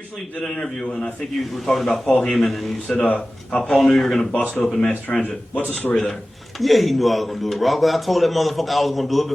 recently did an interview, and I think you were talking about Paul Heyman, and you said how Paul knew you were going to bust open mass transit. What's the story there? Yeah, he knew I was going to do it, Rob. But I told that motherfucker I was going to do it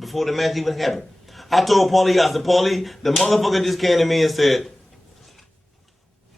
before the match even happened. I told Paulie, I said, Paulie, the motherfucker just came to me and said...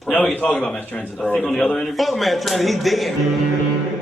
Now we can talk about mass transit. I think on the other interview... Fuck mass transit, he's dead.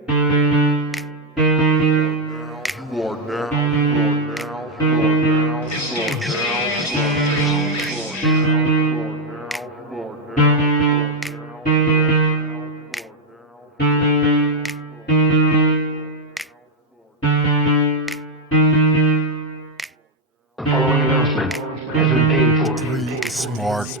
Smarks.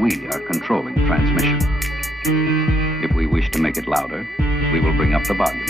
We are controlling transmission. If we wish to make it louder, we will bring up the volume.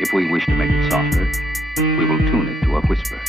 If we wish to make it softer, we will tune it to a whisper.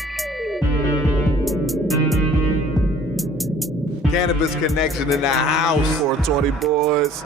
Cannabis Connection in the house. 420 boys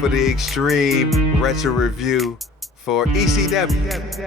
for the extreme retro review for ECW.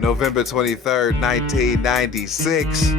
November 23rd, 1996.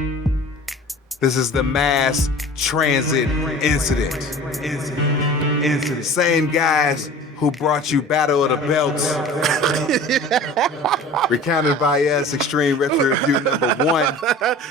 This is the mass transit incident. The same guys who brought you Battle of the Belts. Recounted by us, Extreme Retro Review number 1.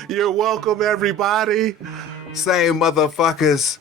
You're welcome, everybody. Same motherfuckers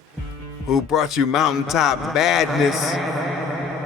who brought you Mountaintop Madness.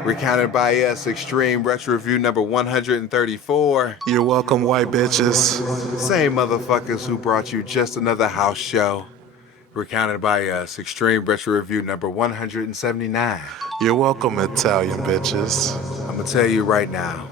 Recounted by us, Extreme Retro Review number 134. You're welcome, white bitches. Same motherfuckers who brought you Just Another House Show. Recounted by us, Extreme Retro Review number 179. You're welcome, Italian bitches. I'm gonna tell you right now,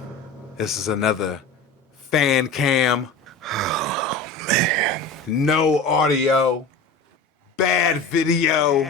this is another fan cam. Oh, man. No audio. Bad video.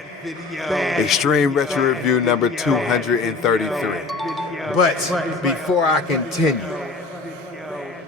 Extreme Retro Review number 233. But before I continue,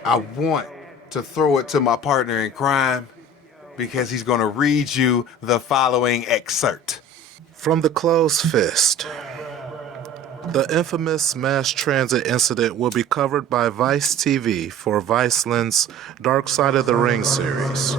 I want to throw it to my partner in crime because he's gonna read you the following excerpt. From the Closed Fist. The infamous mass transit incident will be covered by Vice TV for Viceland's Dark Side of the Ring series.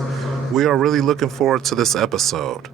We are really looking forward to this episode.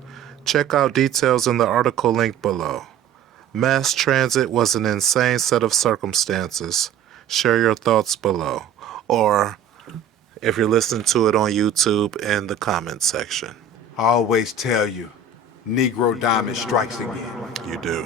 Check out details in the article linked below. Mass transit was an insane set of circumstances. Share your thoughts below. Or, if you're listening to it on YouTube, in the comments section. I always tell you, Negro Diamond strikes again. You do.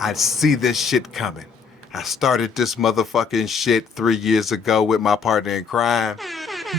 I see this shit coming. I started this motherfucking shit 3 years ago with my partner in crime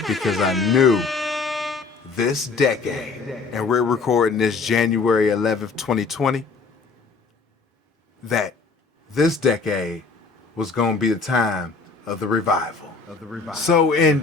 because I knew this decade, and we're recording this January 11th, 2020, that this decade was going to be the time of the revival. So in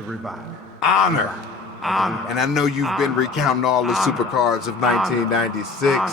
honor, and I know you've been recounting all the supercards of 1996,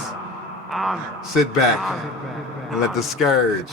sit back and let the Scourge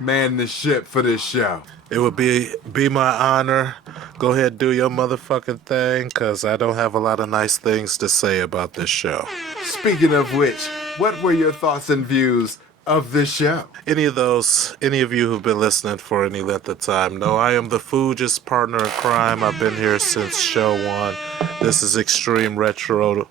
man the ship for this show. It would be my honor. Go ahead, do your motherfucking thing, because I don't have a lot of nice things to say about this show. Speaking of which, what were your thoughts and views of this show? Any of you who've been listening for any length of time know I am the Fuge's partner in crime. I've been here since show 1. This is Extreme Retro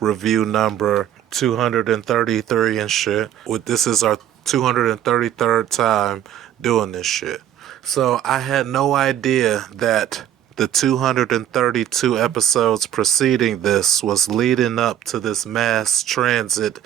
Review number 233 and shit. This is our 233rd time doing this shit. So I had no idea that the 232 episodes preceding this was leading up to this mass transit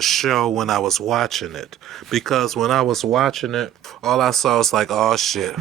show when I was watching it. Because when I was watching it, all I saw was like, oh shit,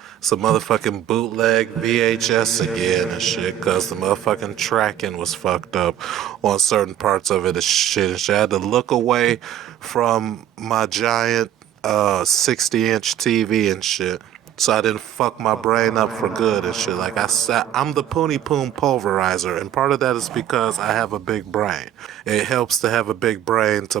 some motherfucking bootleg VHS again and shit, because the motherfucking tracking was fucked up on certain parts of it and shit. I had to look away from my giant 60-inch TV and shit so I didn't fuck my brain up for good and shit. Like I said, I'm the Poonie Poon pulverizer, and part of that is because I have a big brain. It helps to have a big brain to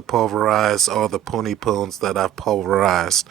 pulverize all the Poonie Poons that I've pulverized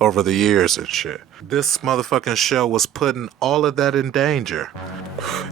over the years and shit. This motherfucking show was putting all of that in danger.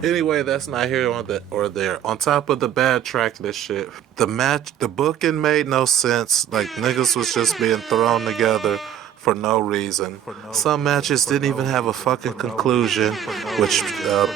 Anyway, that's not here or there. On top of the bad trackless shit, the booking made no sense. Like, niggas was just being thrown together for no reason. Some matches didn't even have a fucking conclusion, which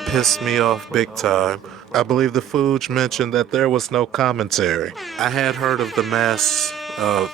pissed me off big time. I believe the Fooge mentioned that there was no commentary. I had heard of the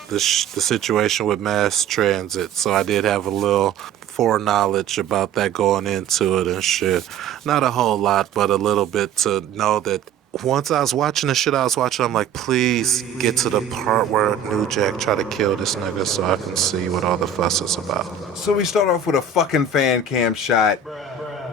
the situation with mass transit, so I did have a little foreknowledge about that going into it and shit. Not a whole lot, but a little bit to know that once I was watching the shit I was watching, I'm like, please get to the part where New Jack try to kill this nigga so I can see what all the fuss is about. So we start off with a fucking fan cam shot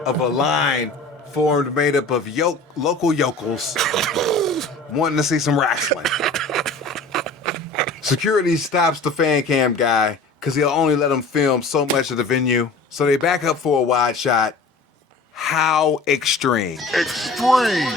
of a line formed made up of local yokels wanting to see some wrestling. Security stops the fan cam guy because he'll only let him film so much of the venue. So they back up for a wide shot. How extreme. Extreme!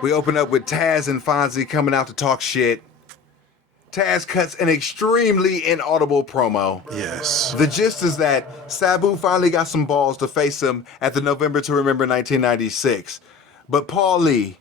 We open up with Taz and Fonzie coming out to talk shit. Taz cuts an extremely inaudible promo. Yes. The gist is that Sabu finally got some balls to face him at the November to Remember 1996. But Paul Lee,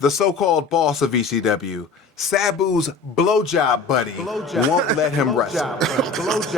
the so-called boss of ECW, Sabu's blowjob buddy, won't let him wrestle.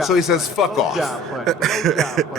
So he says, fuck off.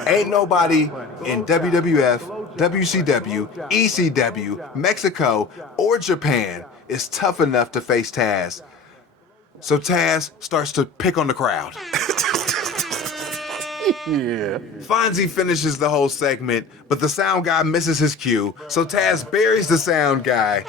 Ain't nobody in WWF, WCW, ECW, Mexico, or Japan is tough enough to face Taz. So Taz starts to pick on the crowd. Yeah. Fonzie finishes the whole segment, but the sound guy misses his cue, so Taz buries the sound guy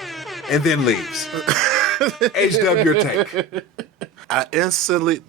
and then leaves. HW, your take. I instantly...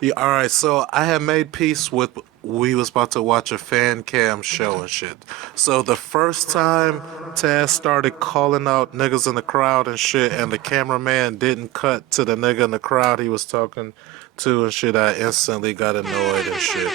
Yeah, alright, so I had made peace with... We was about to watch a fan cam show and shit. So the first time Taz started calling out niggas in the crowd and shit, and the cameraman didn't cut to the nigga in the crowd he was talking to and shit, I instantly got annoyed and shit.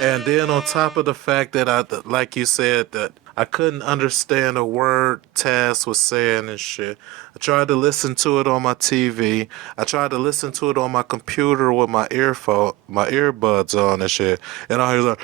And then on top of the fact that like you said, that I couldn't understand a word Taz was saying and shit. I tried to listen to it on my TV. I tried to listen to it on my computer with my earbuds on and shit. And I was like,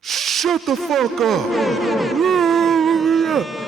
shut the fuck up.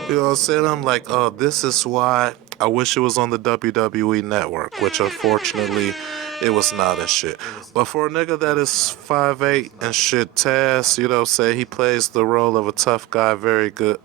You know what I'm saying? I'm like, oh, this is why I wish it was on the WWE network, which unfortunately it was not and shit. But for a nigga that is 5'8" and shit, Taz, you know, say he plays the role of a tough guy very good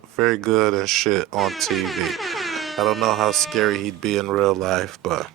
and shit on TV. I don't know how scary he'd be in real life, but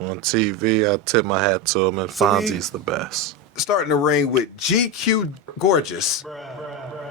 on TV, I tip my hat to him, and Fonzie's the best. Starting the ring with GQ Gorgeous,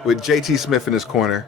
with JT Smith in his corner,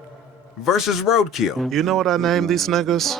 versus Roadkill. You know what I named these niggas?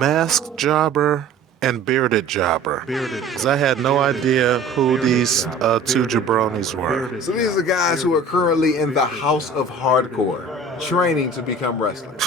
Masked Jobber and Bearded Jobber. Because I had no idea who these two jabronis were. So these are guys who are currently in the House of Hardcore, training to become wrestlers.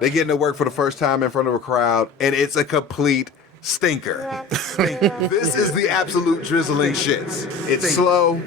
They get into work for the first time in front of a crowd, and it's a complete stinker. This is the absolute drizzling shits. It's slow,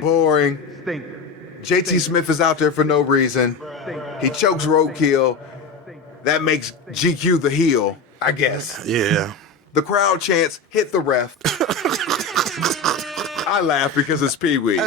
boring. JT Smith is out there for no reason. He chokes Roadkill. That makes GQ the heel, I guess. Yeah. The crowd chants, hit the ref. I laugh because it's Pee-wee.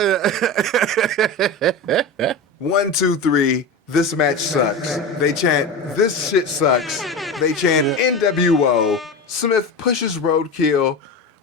1, 2, 3, this match sucks. They chant, this shit sucks. They chant NWO. Smith pushes Roadkill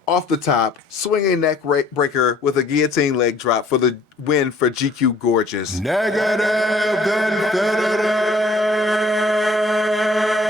off the top, swinging neck breaker with a guillotine leg drop for the win for GQ Gorgeous. Negative infinity.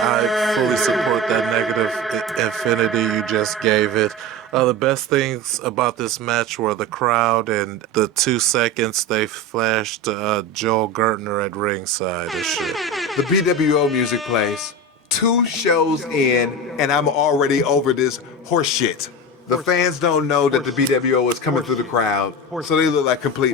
I fully support that negative infinity you just gave it. The best things about this match were the crowd and the 2 seconds they flashed Joel Gertner at ringside and shit. The BWO music plays. 2 shows in, and I'm already over this horse shit. The fans don't know that the BWO is coming through the crowd, so they look like complete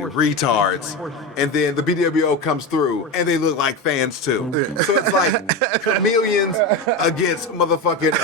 retards. And then the BWO comes through, and they look like fans too. So it's like chameleons against motherfucking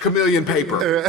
chameleon paper.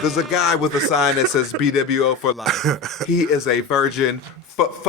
There's a guy with a sign that says BWO for life. He is a virgin forever.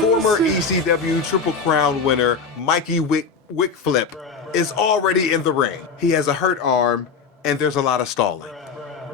Former ECW Triple Crown winner Mikey Wickflip is already in the ring. He has a hurt arm, and there's a lot of stalling.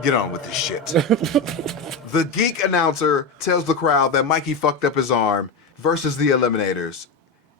Get on with this shit. The geek announcer tells the crowd that Mikey fucked up his arm versus the Eliminators,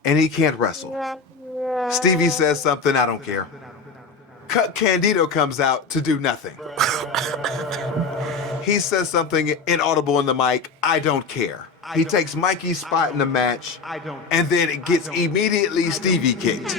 and he can't wrestle. Stevie says something, I don't care. Cut Candido comes out to do nothing. He says something inaudible in the mic, I don't care. He takes Mikey's spot in the match, and then it gets immediately Stevie kicked.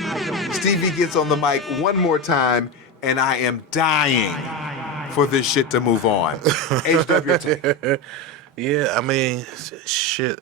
Stevie gets on the mic one more time, and I am dying for this shit to move on. HWT. Yeah, I mean, shit.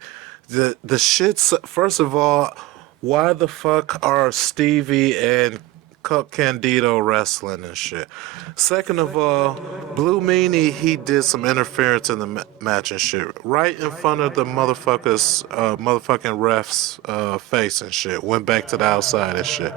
The shit's, first of all, why the fuck are Stevie and Cup Candido wrestling and shit? Second of all, Blue Meanie, he did some interference in the match and shit. Right in front of the motherfucking ref's face and shit. Went back to the outside and shit.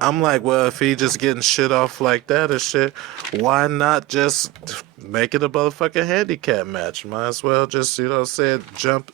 I'm like, well, if he just getting shit off like that and shit, why not just make it a motherfucking handicap match? Might as well just, you know what I'm saying, jump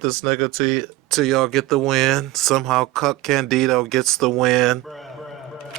this nigga till y'all get the win. Somehow Cup Candido gets the win.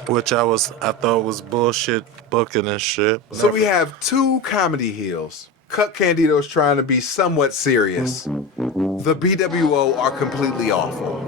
Which I thought was bullshit booking and shit. So we have two comedy heels. Cut Candido's trying to be somewhat serious. The BWO are completely awful.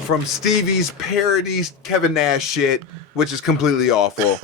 From Stevie's parodies Kevin Nash shit, which is completely awful.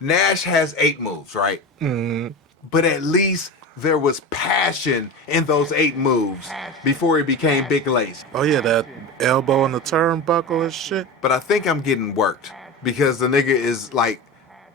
Nash has 8 moves, right? Mm-hmm. But at least there was passion in those 8 moves before he became Big Lace. Oh yeah, that elbow in the turnbuckle and shit. But I think I'm getting worked because the nigga is like,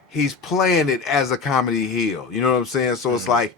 he's playing it as a comedy heel. You know what I'm saying? So it's like,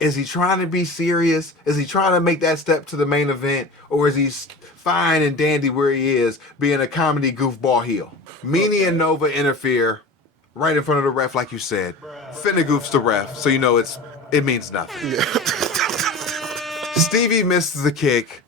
is he trying to be serious? Is he trying to make that step to the main event? Or is he fine and dandy where he is, being a comedy goofball heel? Meanie and Nova interfere right in front of the ref, like you said. Finna goofs the ref, so you know it means nothing. Yeah. Stevie misses the kick.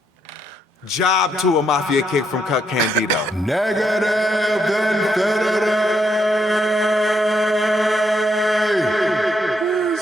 Job to a mafia kick from Cut Candido. Negative infinity.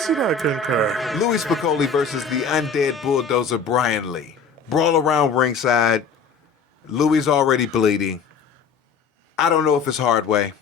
Should I concur? Louis Spicoli versus the undead bulldozer Brian Lee. Brawl around ringside. Louis already bleeding. I don't know if it's hard way.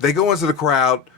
They go into the crowd,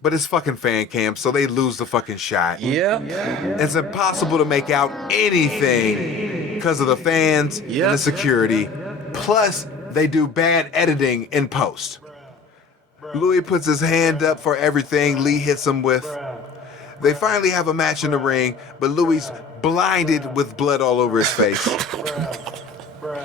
but it's fucking fan cam, so they lose the fucking shot. Yeah. It's impossible to make out anything because of the fans and the security. Plus, they do bad editing in post. Louis puts his hand up for everything Lee hits him with. They finally have a match in the ring, but Louis blinded with blood all over his face.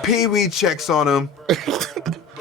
Pee-wee checks on him.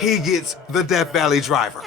He gets the Death Valley Driver.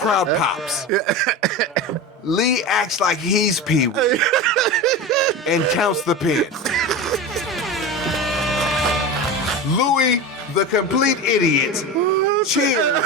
Crowd pops. Lee acts like he's Pee-wee and counts the pin. Louis, the complete idiot, cheers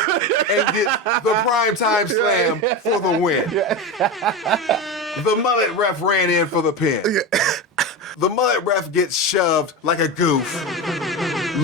and gets the primetime slam for the win. The mullet ref ran in for the pin. The mullet ref gets shoved like a goof.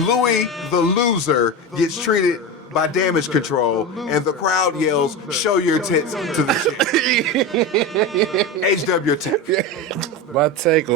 Louis, the loser, gets treated by damage control, and the crowd yells, "Show your tits to the chick." HWT. My take,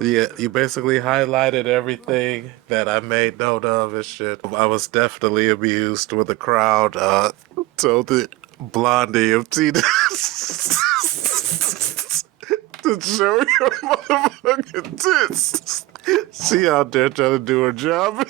yeah, you basically highlighted everything that I made note of and shit. I was definitely amused when the crowd told the Blondie of Tina to show your motherfucking tits. She out there trying to do her job.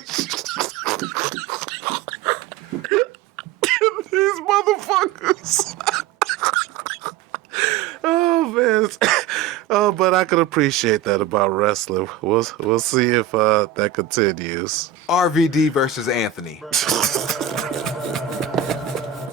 These motherfuckers. Oh man. Oh, but I can appreciate that about wrestling. We'll see if that continues. RVD versus Anthony.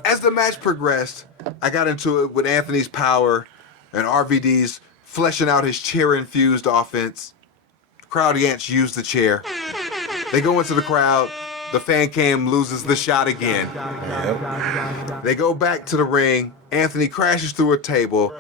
As the match progressed, I got into it with Anthony's power and RVD's fleshing out his chair-infused offense. Crowd Yanch used the chair. They go into the crowd. The fan cam loses the shot again. Yep. They go back to the ring. Anthony crashes through a table.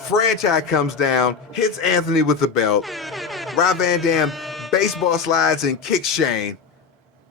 Franchise comes down, hits Anthony with the belt. Rob Van Dam baseball slides and kicks Shane.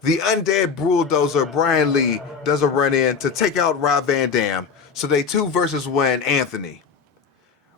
The undead bulldozer Brian Lee does a run-in to take out Rob Van Dam, so they 2 versus 1 Anthony.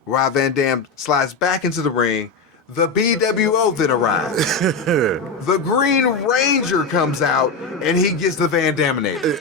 Rob Van Dam slides back into the ring. The BWO then arrives. The Green Ranger comes out, and he gets the Van Daminator.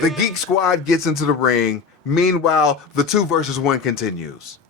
The Geek Squad gets into the ring. Meanwhile, the 2 versus 1 continues.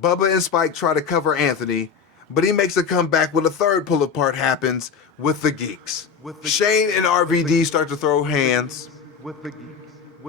Bubba and Spike try to cover Anthony, but he makes a comeback when a third pull-apart happens with the Geeks. Shane and RVD start to throw hands.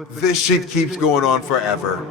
This shit keeps going on forever.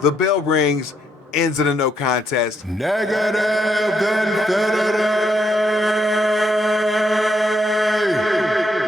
The bell rings, ends in a no contest. Negative infinity.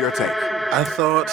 Your take. I thought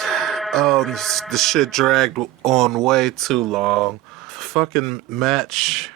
the shit dragged on way too long. Fucking match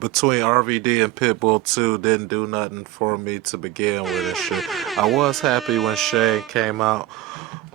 between RVD and Pitbull 2 didn't do nothing for me to begin with and shit. I was happy when Shane came out,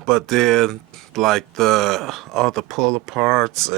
but then like all the pull aparts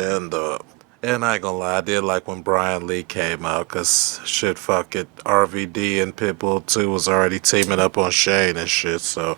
and I ain't gonna lie, I did like when Brian Lee came out, cause shit, fuck it, RVD and Pitbull 2 was already teaming up on Shane and shit, so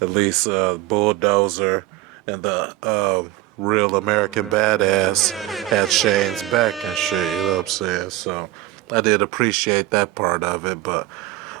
at least Bulldozer and the Real American Badass had Shane's back and shit, you know what I'm saying? So I did appreciate that part of it, but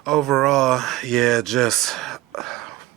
overall, yeah, just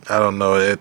I don't know,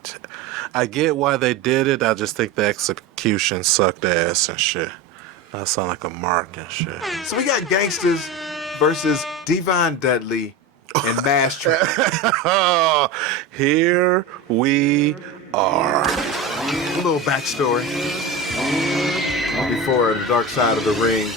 I get why they did it, I just think the execution sucked ass and shit. I sound like a mark and shit. So we got Gangsters versus Devon Dudley and Mass Trap. Here we are. A little backstory before the Dark Side of the Ring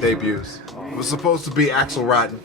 debuts. It was supposed to be Axel Rotten,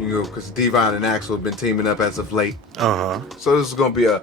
you know, because Devon and Axel have been teaming up as of late. So this is gonna be a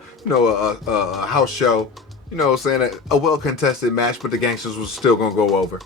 house show. You know what I'm saying? A well-contested match, but the Gangsters was still going to go over.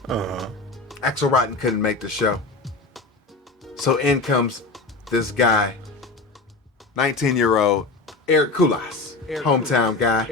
Axel Rotten couldn't make the show. So in comes this guy, 19-year-old Eric Kulas, hometown guy.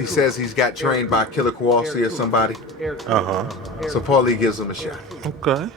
He says he's got trained by Killer Kowalski or somebody. So Paulie gives him a shot. Okay.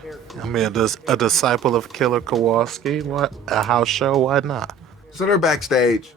I mean, a disciple of Killer Kowalski, what? A house show, why not? So they're backstage.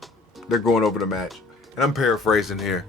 They're going over the match. And I'm paraphrasing here.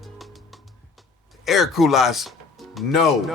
Eric Kulas knows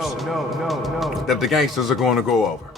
that the Gangsters are going to go over.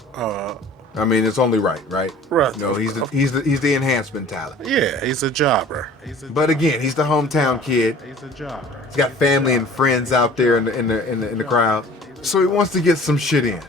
I mean, it's only right? Right. You know, he's the enhancement talent. Yeah, he's a jobber. But again, he's the hometown kid. He's a jobber. He's got family and friends out there in the crowd. So he wants to get some shit in.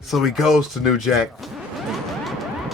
So he goes to New Jack.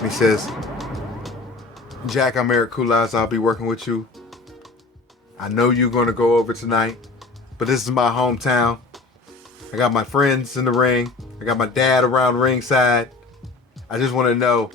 He says, Jack, I'm Eric Kulas. I'll be working with you. I know you're going to go over tonight, but this is my hometown. I got my friends in the ring. I got my dad around ringside. I just want to know,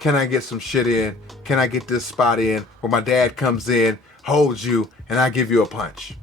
can I get some shit in? Can I get this spot in where my dad comes in, holds you, and I give you a punch?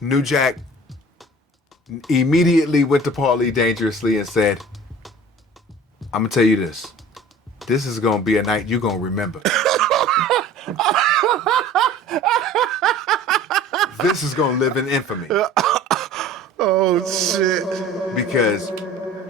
New Jack immediately went to Paulie dangerously and said, I'm going to tell you this. This is going to be a night you're going to remember. This is going to live in infamy. Oh, shit. Because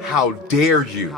how dare you,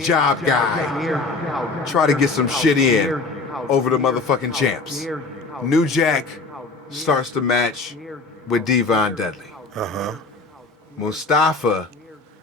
job guy, try to get some shit in over the motherfucking champs. New Jack starts the match with Devon Dudley. Mustafa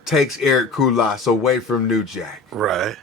takes Eric Kulas away from New Jack. Right.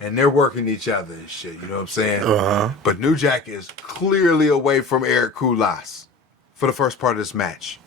And they're working each other and shit, you know what I'm saying? But New Jack is clearly away from Eric Kulas for the first part of this match.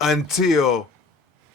Until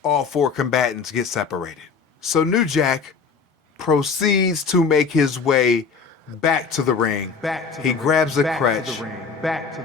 all 4 combatants get separated. So New Jack proceeds to make his way back to the ring. He grabs a crutch.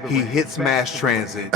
He hits mass transit.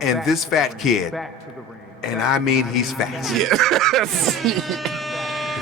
And this fat kid, and I mean he's fat.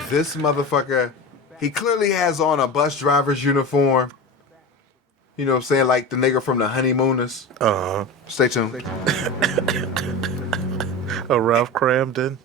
This motherfucker, he clearly has on a bus driver's uniform. You know what I'm saying? Like the nigga from the Honeymooners. Stay tuned. A Ralph Cramden.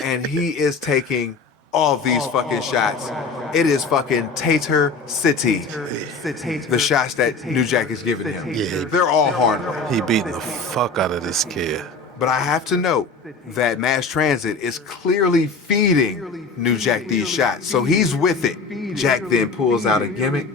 And he is taking all these fucking shots. It is fucking Tater City. The shots that New Jack is giving him. Yeah. They're all hard. He beating the fuck out of this kid. But I have to note that Mass Transit is clearly feeding New Jack these shots. So he's with it. Jack then pulls out a gimmick.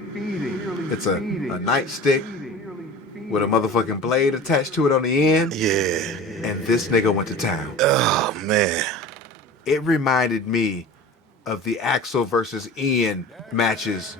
It's a nightstick with a motherfucking blade attached to it on the end. Yeah. And this nigga went to town. Oh, man. It reminded me of the Axel versus Ian matches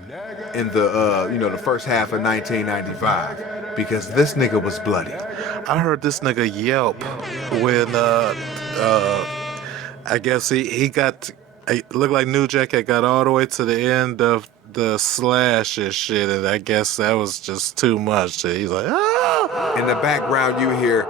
in the the first half of 1995, because this nigga was bloody. I heard this nigga yelp when I guess he got, it looked like New Jack had got all the way to the end of the slash and shit, and I guess that was just too much. He's like, ah! In the background you hear,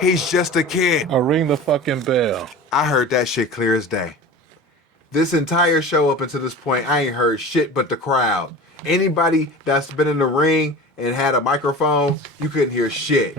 he's just a kid. Oh, ring the fucking bell. I heard that shit clear as day. This entire show up until this point, I ain't heard shit but the crowd. Anybody that's been in the ring and had a microphone, you couldn't hear shit.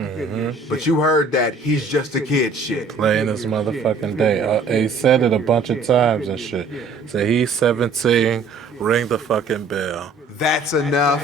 But you heard that he's just a kid shit. Playing this motherfucking day. He said it a bunch of times and shit. Say he's 17, ring the fucking bell. That's enough.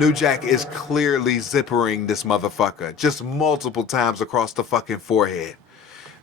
New Jack is clearly zippering this motherfucker just multiple times across the fucking forehead.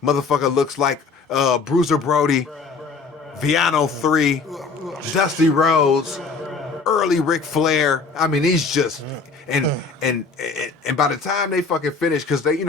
Motherfucker looks like Bruiser Brody, Viano 3, Dusty Rhodes, early Ric Flair. I mean, he's just and by the time they fucking finish, because they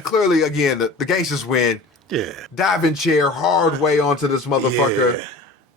clearly again the gangsters win. Yeah. Diving chair hard way onto this motherfucker. Yeah.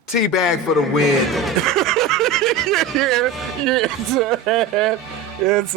Teabag for the win. It's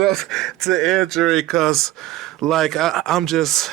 to injury, cause like I'm just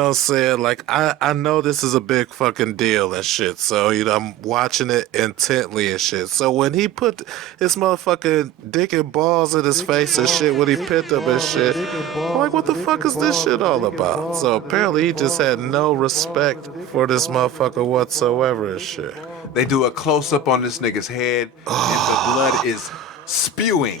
saying, like I know this is a big fucking deal and shit, so I'm watching it intently and shit. So when he put his motherfucking dick and balls in his face and shit, when he picked up and shit, I'm like, what the fuck is this shit all about? So apparently he just had no respect for this motherfucker whatsoever and shit. They do a close up on this nigga's head, and the blood is spewing.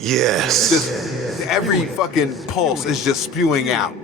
Yes. Just every fucking pulse is just spewing out.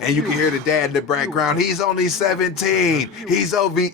And you can hear the dad in the background. He's only 17. He's only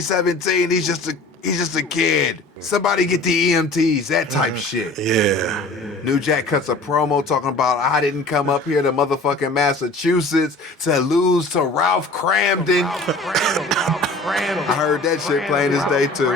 17. He's just a kid. Somebody get the EMTs, that type shit. Yeah. New Jack cuts a promo talking about, I didn't come up here to motherfucking Massachusetts to lose to Ralph Cramden. I heard that shit playing this day too.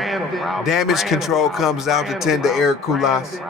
Damage Control comes out to tend to Eric Kulas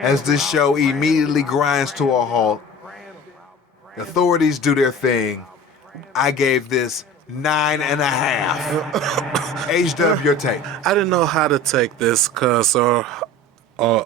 as this show immediately grinds to a halt. Authorities do their thing. I gave this 9.5. H-Dub, your take. I didn't know how to take this because on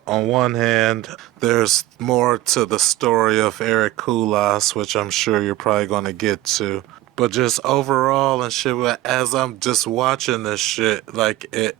one hand, there's more to the story of Eric Kulas, which I'm sure you're probably going to get to. But just overall and shit, as I'm just watching this shit, like it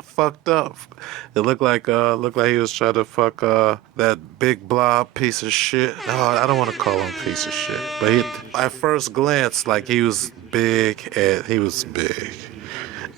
fucked up. It looked like he was trying to fuck that big blob piece of shit. No, I don't want to call him a piece of shit. But at first glance, like he was big, and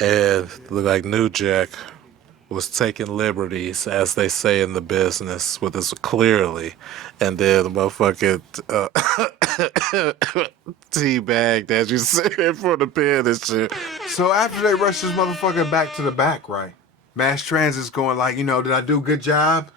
it looked like New Jack was taking liberties, as they say in the business, with this clearly, and then the motherfucking teabagged, as you said, for the pen and shit. So after they rush this motherfucker back to the back, right? Mass Transit's going like, did I do a good job?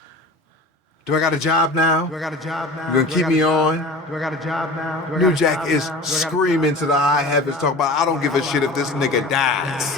Do I got a job now? You gonna keep me on? Do I got a job now? New Jack is screaming to the high heavens, talking about, I don't give a shit if this nigga dies.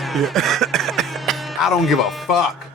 I don't give a fuck.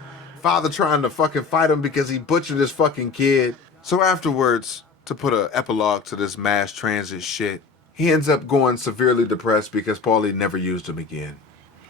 Father trying to fucking fight him because he butchered his fucking kid. So afterwards, to put an epilogue to this Mass Transit shit, he ends up going severely depressed because Paulie never used him again.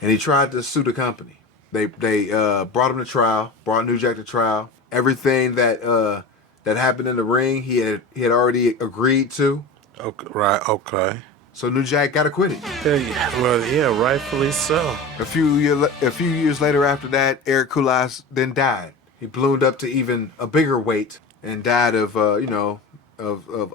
And he tried to sue the company. They brought him to trial, brought New Jack to trial. Everything that happened in the ring, he had already agreed to. Okay, right, okay. So New Jack got acquitted. Yeah, rightfully so. A few years later after that, Eric Kulas then died. He ballooned up to even a bigger weight and died of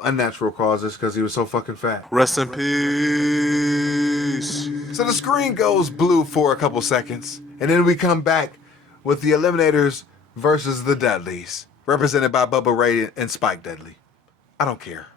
unnatural causes because he was so fucking fat. Rest in peace. So the screen goes blue for a couple seconds, and then we come back with the Eliminators versus the Dudleys, represented by Bubba Ray and Spike Dudley. I don't care.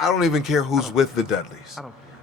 I don't even care who's with the Dudleys.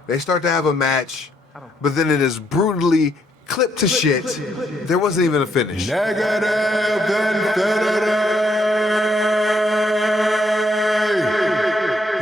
They start to have a match, but then it is brutally clipped to shit. There wasn't even a finish. Negative infinity.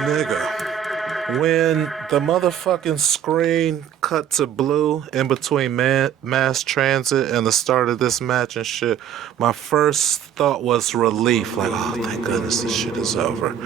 Nigga, when The motherfucking screen cut to blue in between mass transit and the start of this match and shit. My first thought was relief. Like, oh, thank goodness this shit is over.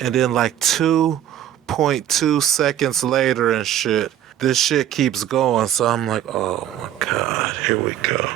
And then like 2.2 seconds later and shit, this shit keeps going. So I'm like, oh my God, here we go.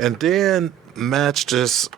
And then match just...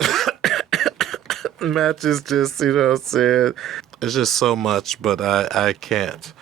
match is just, you know what I'm saying? It's just so much, but I can't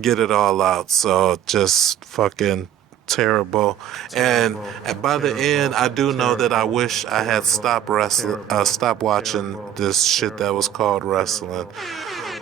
get it all out. So just fucking terrible. And by the end, I do know that I wish I had stopped watching this shit that was called wrestling.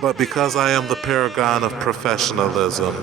But because I am the paragon of professionalism,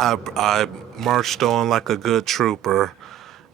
I marched on like a good trooper,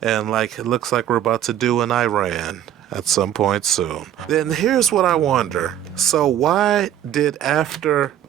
and like it looks like we're about to do in Iran at some point soon. Then here's what I wonder. So why did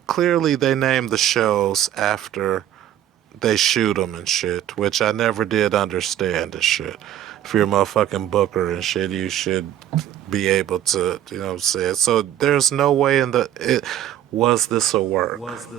clearly they named the shows after they shoot them and shit, which I never did understand and shit. If you're a motherfucking booker and shit, you should be able to, you know what I'm saying? So there's no way was this a work? So,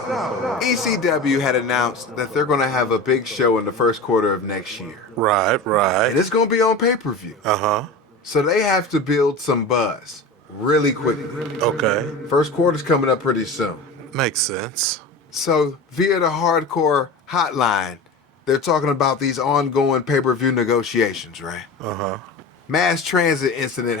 ECW had announced that they're going to have a big show in the first quarter of next year. Right. And it's going to be on pay-per-view. Uh-huh. So they have to build some buzz really quickly. Okay. First quarter's coming up pretty soon. Makes sense. So, via the hardcore hotline, they're talking about these ongoing pay-per-view negotiations, right? Uh-huh. Mass transit incident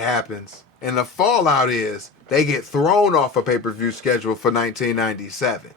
happens, and the fallout is they get thrown off a pay-per-view schedule for 1997.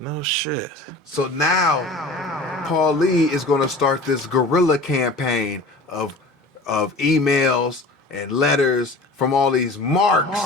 No shit. So now, Paul Lee is going to start this guerrilla campaign of emails and letters from all these marks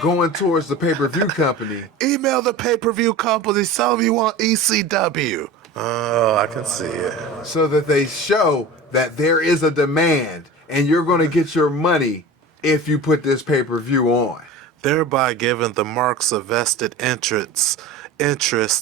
going towards the pay-per-view company. Email the pay-per-view company, tell them you want ECW. Oh, I can see it. So that they show that there is a demand and you're going to get your money if you put this pay-per-view on. Thereby giving the marks a vested interest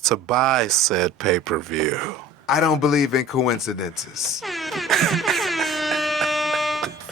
to buy said pay-per-view. I don't believe in coincidences.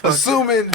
Assuming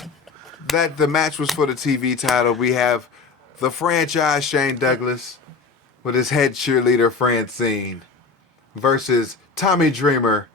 that the match was for the TV title, we have the franchise Shane Douglas with his head cheerleader Francine versus Tommy Dreamer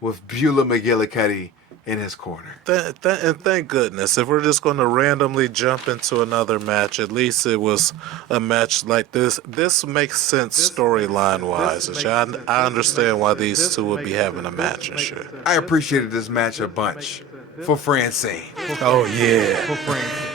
with Beulah McGillicuddy in his corner. And thank goodness. If we're just going to randomly jump into another match, at least it was a match like this. This makes sense storyline-wise. I understand why these two would be having a match and shit. I appreciated this match a bunch. For Francine. Oh, yeah.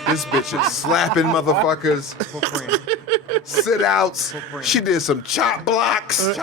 This bitch is slapping motherfuckers. Sit outs. She did some chop blocks.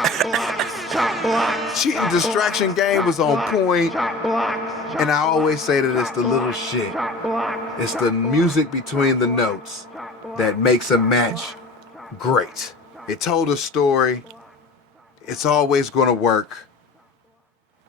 Cheating distraction game was on point. And I always say that it's the little shit. It's the music between the notes that makes a match great. It told a story. It's always going to work.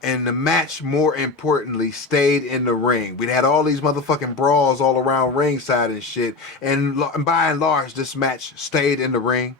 And the match, more importantly, stayed in the ring. We'd had all these motherfucking brawls all around ringside and shit. And by and large, this match stayed in the ring.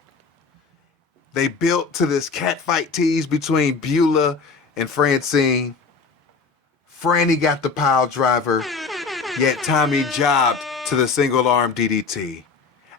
They built to this catfight tease between Beulah and Francine. Franny got the pile driver, yet Tommy jobbed to the single arm DDT.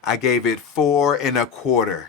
I gave it 4 1/4.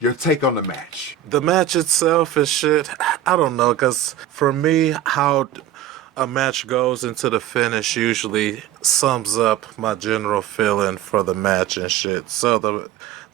Your take on the match? The match itself is shit. I don't know, because for me, how a match goes into the finish usually sums up my general feeling for the match and shit. So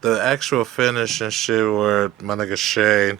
the actual finish and shit where my nigga Shane,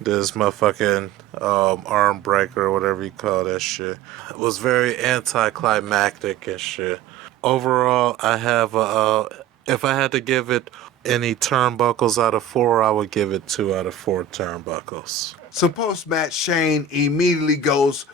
this motherfucking arm breaker or whatever you call that shit, was very anticlimactic and shit. Overall, I have if I had to give it any turnbuckles out of 4, I would give it 2 out of 4 turnbuckles. So post-match, Shane immediately goes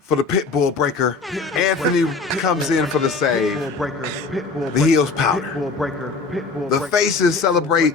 for the Pitbull breaker. Anthony comes in for the save. The heels powder. The faces celebrate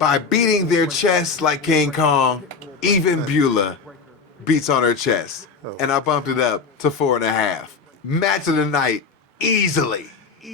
by beating their chests like King Kong. Even Beulah beats on her chest. And I bumped it up to 4 1/2. Match of the night, easily.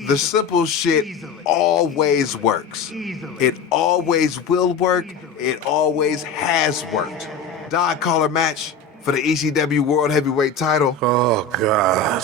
The simple shit always works. It always will work. It always has worked. Dog collar match for the ECW World Heavyweight title. Oh, God.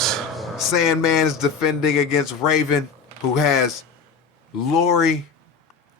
Sandman is defending against Raven, who has Lori,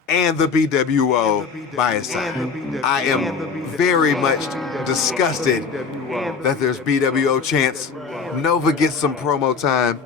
and the BWO by his side. I am very much disgusted that there's BWO chants. Nova gets some promo time,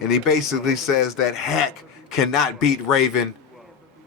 and he basically says that Hack cannot beat Raven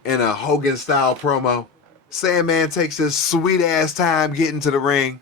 in a Hogan-style promo. Sandman takes his sweet-ass time getting to the ring,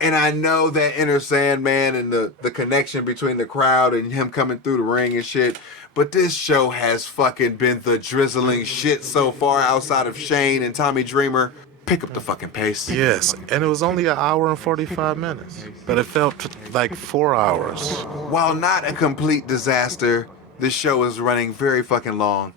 and I know that Inner Sandman and the connection between the crowd and him coming through the ring and shit, but this show has fucking been the drizzling shit so far outside of Shane and Tommy Dreamer. Pick up the fucking pace. Yes, and it was only an hour and 45 minutes, but it felt like 4 hours. While not a complete disaster, this show is running very fucking long.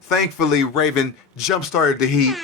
Thankfully, Raven jump-started the heat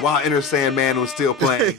while Inner Sandman was still playing.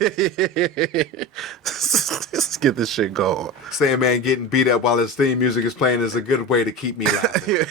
Let's get this shit going. Sandman getting beat up while his theme music is playing is a good way to keep me laughing.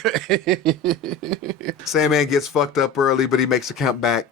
Sandman gets fucked up early, but he makes a comeback.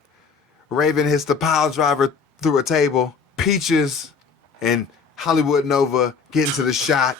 Raven hits the pile driver through a table. Peaches and Hollywood Nova get into the shot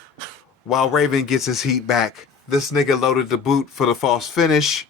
while Raven gets his heat back. This nigga loaded the boot for the false finish.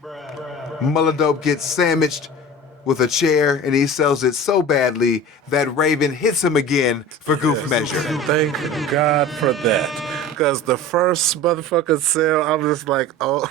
Mulladope gets sandwiched with a chair, and he sells it so badly that Raven hits him again for goof measure. Thank God for that. Because the first motherfucking sale, I'm just like, oh.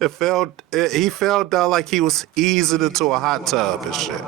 He fell down like he was easing into a hot tub and shit.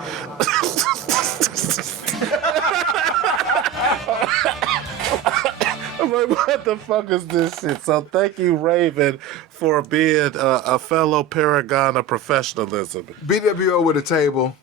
I'm like, what the fuck is this shit? So thank you, Raven, for being a fellow paragon of professionalism. BWO with a table.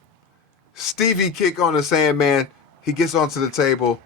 Stevie kick on the Sandman. He gets onto the table.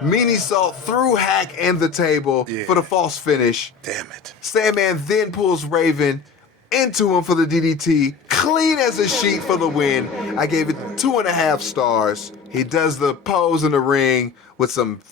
Meanie Salt through Hack and the table for the false finish. Damn it. Sandman then pulls Raven into him for the DDT. Clean as a sheet for the win. I gave it 2.5 stars. He does the pose in the ring with some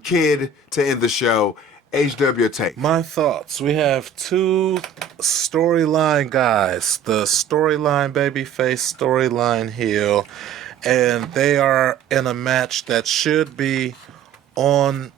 kid to end the show. HW take. My thoughts. We have two storyline guys. The storyline babyface, storyline heel. And they are in a match that should be on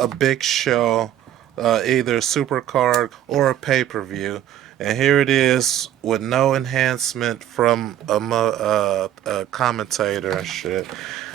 a big show, either a supercard or a pay-per-view. And here it is with no enhancement from a commentator and shit.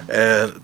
And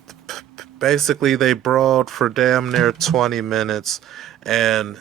basically they brawled for damn near 20 minutes. And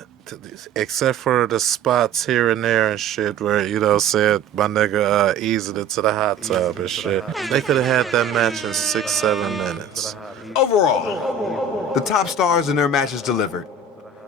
except for the spots here and there and shit where, said my nigga eased it to the hot tub and shit. They could have had that match in 6-7 minutes. Overall, the top stars in their matches delivered.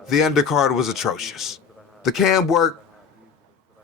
The undercard was atrocious. The cam work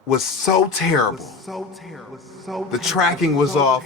was so terrible. The tracking was off.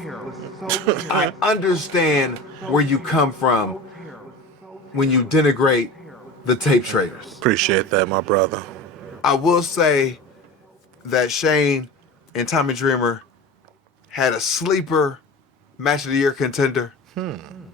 I understand where you come from when you denigrate the tape traders. Appreciate that, my brother. I will say that Shane and Tommy Dreamer had a sleeper match of the year contender.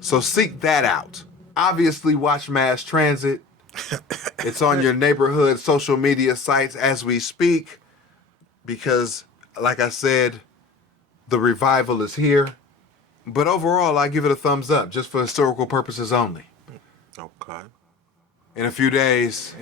So seek that out. Obviously watch Mass Transit. It's on your neighborhood social media sites as we speak because, like I said, the revival is here. But overall, I give it a thumbs up just for historical purposes only. Okay. In a few days,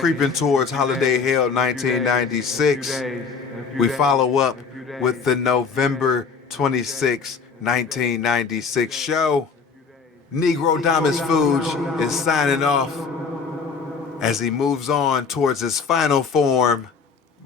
creeping towards Holiday Hell 1996, we follow up with the November 26, 1996 show. Negro Damas Fuge is signing off as he moves on towards his final form.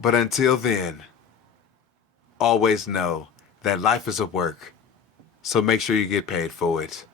But until then, always know that life is a work, so make sure you get paid for it.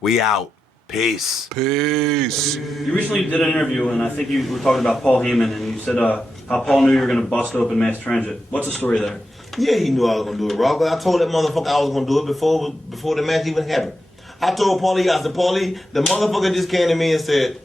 We out. Peace. Peace. You recently did an interview, and I think you were talking about Paul Heyman, and you said how Paul knew you were going to bust open Mass Transit. What's the story there? Yeah, he knew I was gonna do it, Rob. I told that motherfucker I was gonna do it before the match even happened. I told Paulie, I said, Paulie, the motherfucker just came to me and said,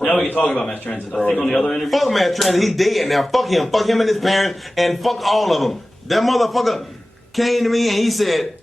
Now we can talk about Mass Transit. I think on the other interview. fuck Matt Transit, he dead now. Fuck him and his parents, and fuck all of them. That motherfucker came to me and he said,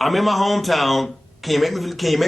I'm in my hometown. Can you make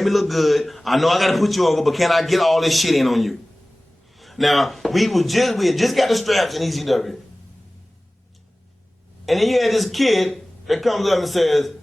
me look good? I know I gotta put you over, but can I get all this shit in on you? Now we had just got the straps in ECW. And then you had this kid that comes up and says,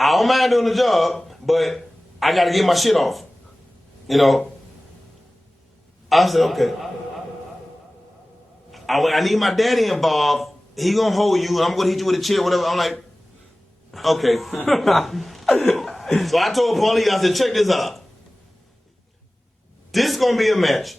I don't mind doing the job, but I got to get my shit off. I said, okay. I need my daddy involved. He gonna hold you, and I'm gonna hit you with a chair, whatever. I'm like, okay. So I told Paulie, I said, check this out. This gonna be a match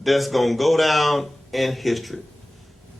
that's gonna go down in history.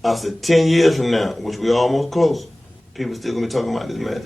I said 10 years from now, which we almost close, people still gonna be talking about this match.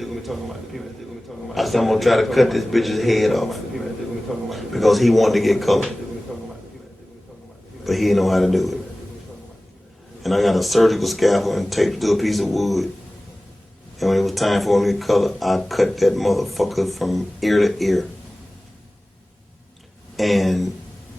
I said I'm gonna try to cut this bitch's head off because he wanted to get color, but he didn't know how to do it. And I got a surgical scalpel and taped to a piece of wood. And when it was time for him to get color, I cut that motherfucker from ear to ear. And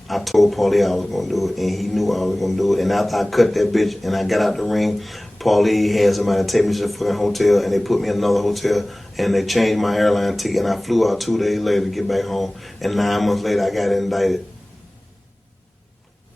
I told Paulie I was gonna do it, and he knew I was gonna do it. And after I cut that bitch and I got out the ring, Paulie had somebody take me to the fucking hotel, and they put me in another hotel, and they changed my airline ticket, and I flew out 2 days later to get back home. And 9 months later, I got indicted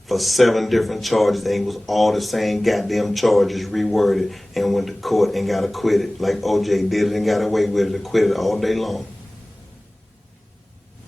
for 7 different charges, and it was all the same goddamn charges reworded, and went to court and got acquitted. Like OJ did it and got away with it, acquitted all day long.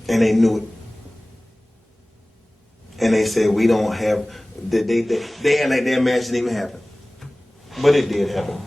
And they knew it. And they said, we don't have, they act like that match didn't even happen. But it did happen.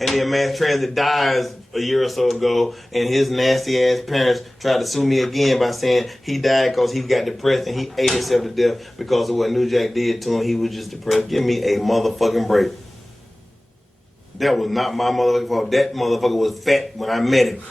And then Mass Transit dies a year or so ago, and his nasty ass parents tried to sue me again by saying he died because he got depressed and he ate himself to death because of what New Jack did to him. He was just depressed. Give me a motherfucking break. That was not my motherfucking fault. That motherfucker was fat when I met him.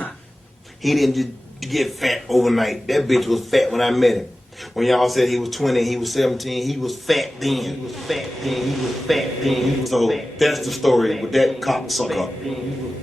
He didn't just get fat overnight. That bitch was fat when I met him. When y'all said he was 20, he was 17, he was fat then. He was fat then. He was fat then. So that's the story with that cocksucker.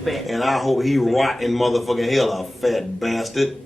And I hope he rot in motherfucking hell, a fat bastard.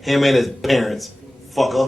Him and his parents. Fucker.